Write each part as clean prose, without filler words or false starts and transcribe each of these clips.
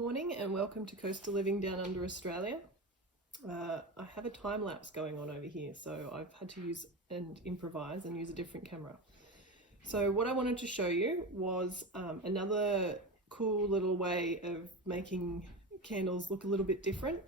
morning and welcome to Coastal Living Down Under Australia. I have a time lapse going on over here, so I've had to use and improvise and use a different camera. So what I wanted to show you was another cool little way of making candles look a little bit different.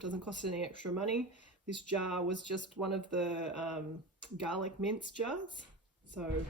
Doesn't cost any extra money. This jar was just one of the garlic mince jars. So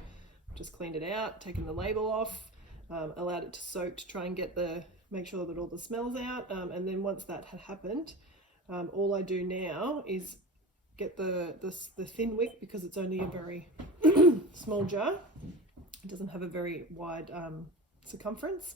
just cleaned it out, taken the label off, allowed it to soak to try and make sure that all the smells out, and then once that had happened, all I do now is get the thin wick, because it's only a very small jar. It doesn't have a very wide circumference,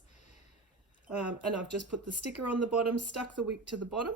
and I've just put the sticker on the bottom, stuck the wick to the bottom,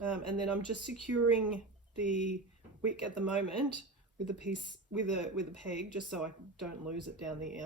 and then I'm just securing the wick at the moment with a piece with a peg, just so I don't lose it down the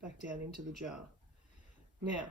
back down into the jar. Now,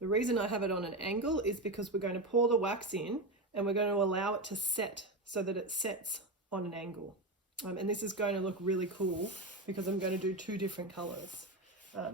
the reason I have it on an angle is because we're going to pour the wax in and we're going to allow it to set so that it sets on an angle. And this is going to look really cool because I'm going to do two different colors,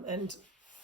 and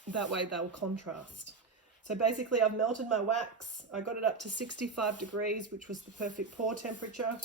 that way they'll contrast. So basically I've melted my wax. I got it up to 65 degrees, which was the perfect pour temperature.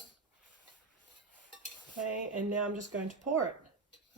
Okay, and now I'm just going to pour it.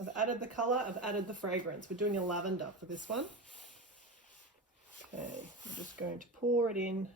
I've added the color, I've added the fragrance. We're doing a lavender for this one. Okay, I'm just going to pour it in.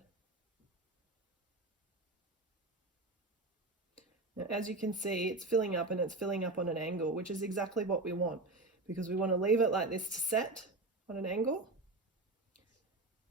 Now, as you can see, it's filling up, and it's filling up on an angle, which is exactly what we want, because we want to leave it like this to set on an angle.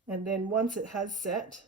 And then once it has set,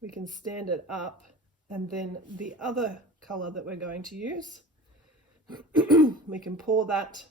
we can stand it up, and then the other color that we're going to use, we can pour that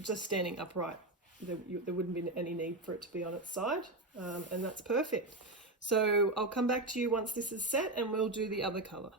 just standing upright. There wouldn't be any need for it to be on its side, and that's perfect. So I'll come back to you once this is set and we'll do the other color.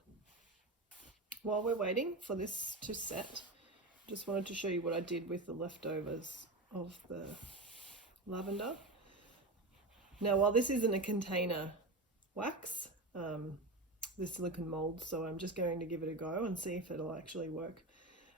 While we're waiting for this to set, just wanted to show you what I did with the leftovers of the lavender. Now, while this isn't a container wax, the silicone mold, so I'm just going to give it a go and see if it'll actually work.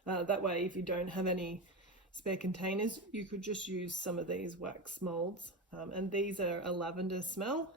That way, if you don't have any spare containers, you could just use some of these wax molds, and these are a lavender smell,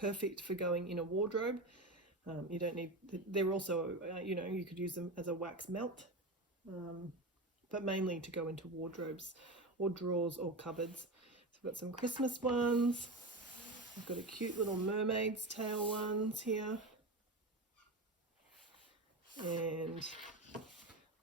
perfect for going in a wardrobe. You don't need, they're also, you could use them as a wax melt, but mainly to go into wardrobes or drawers or cupboards. So I've got some Christmas ones. I've got a cute little mermaid's tail ones here. And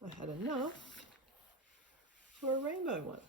I had enough for a rainbow one.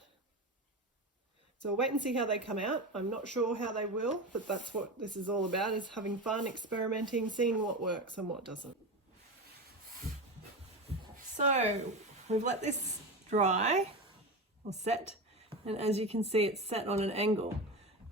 So I'll wait and see how they come out. I'm not sure how they will, but that's what this is all about, is having fun, experimenting, seeing what works and what doesn't. So we've let this dry or set, and as you can see, it's set on an angle.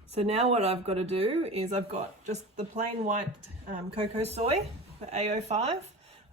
So now what I've got to do is I've got just the plain white cocoa soy for A05.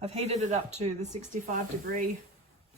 I've heated it up to the 65 degree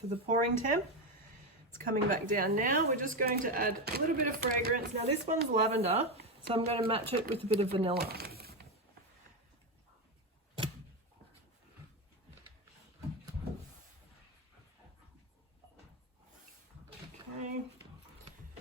for the pouring temp. It's coming back down now. We're just going to add a little bit of fragrance. Now this one's lavender, so I'm going to match it with a bit of vanilla. Okay.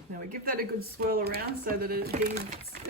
Now we give that a good swirl around so that it heats,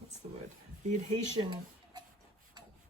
what's the word? The adhesion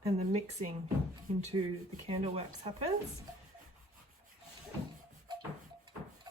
and the mixing into the candle wax happens.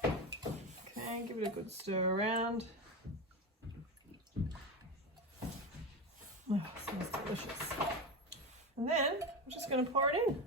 Okay, give it a good stir around. Oh, it smells delicious. And then I'm just going to pour it in.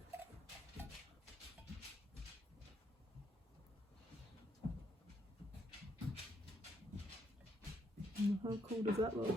How cool does that look?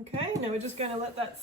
Okay, now we're just going to let that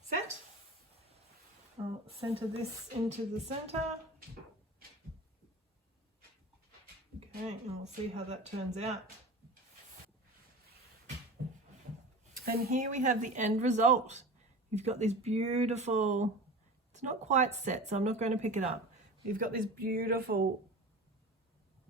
set. I'll center this into the center. Okay, and we'll see how that turns out. And here we have the end result. You've got this beautiful, it's not quite set, so I'm not going to pick it up. You've got this beautiful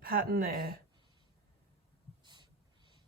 pattern there.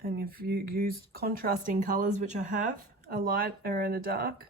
and if you use contrasting colors, which I have, a light or in a dark.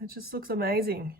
It just looks amazing.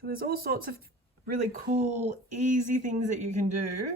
So there's all sorts of really cool, easy things that you can do.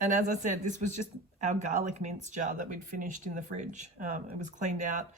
And as I said, this was just our garlic mince jar that we'd finished in the fridge. It was cleaned out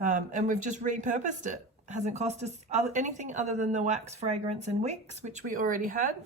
and we've just repurposed it. Hasn't cost us anything other than the wax, fragrance and wicks, which we already had.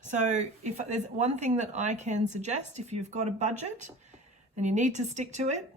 So if there's one thing that I can suggest, if you've got a budget and you need to stick to it,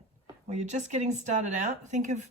or you're just getting started out, think of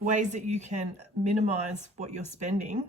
ways that you can minimize what you're spending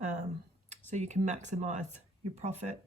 so you can maximize your profit.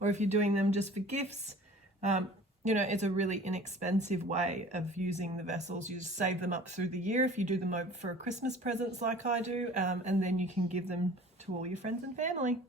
Or if you're doing them just for gifts, you know, it's a really inexpensive way of using the vessels. You just save them up through the year if you do them over for Christmas presents like I do, and then you can give them to all your friends and family.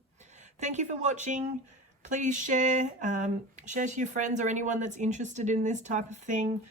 Thank you for watching. Please share to your friends or anyone that's interested in this type of thing.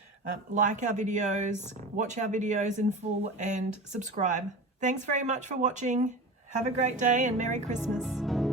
Like our videos, watch our videos in full, and subscribe. Thanks very much for watching. Have a great day and Merry Christmas.